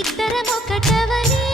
ఇద్దరమొకటవని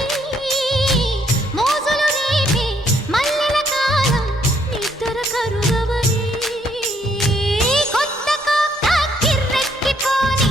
మోజులు రేపే మల్లెల కాలం నిద్ర కరుగవని కొత్త కోక కిర్రెక్కిపోని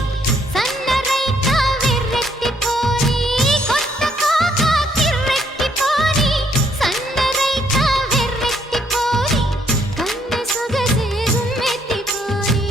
సన్నరైక వెర్రెత్తిపోని కొత్త కోక కిర్రెక్కిపోని సన్నరైక వెర్రెత్తిపోని కన్నె సొగసే గుమ్మెత్తిపోని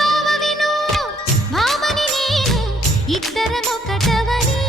బావ విను భామని నేను ఇద్దరమొకటవని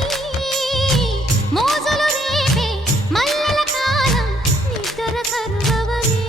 మోజులు రేపే మల్లెల కాలం నిద్ర కరుగవని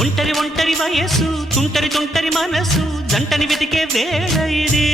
ఒంటరి ఒంటరి వయస్సు తుంటరి తుంటరి మనసు జంటని వెతికే వేళ ఇది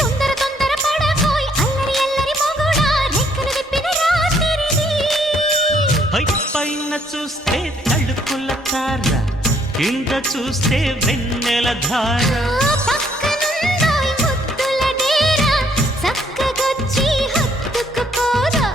తొందర తొందర పడకోయ్ అల్లరి అల్లరి మొగుడా రెక్కలు విప్పిన రాత్రిది పై పైన చూస్తే తడుకుల తార కింద చూస్తే వెన్నెల ధార పక్కనుందోయ్ ముద్దుల డేరా చక్కగొచ్చి హత్తుకుపోరా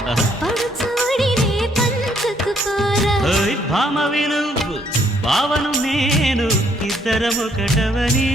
పడుచూడినే పంచుకుపోరా ఓయ్ భామ వినువ్వు భావను నేను ఇద్దరమొకటవని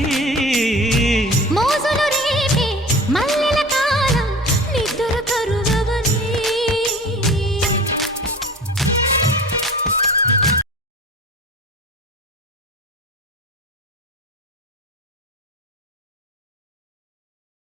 మోజులు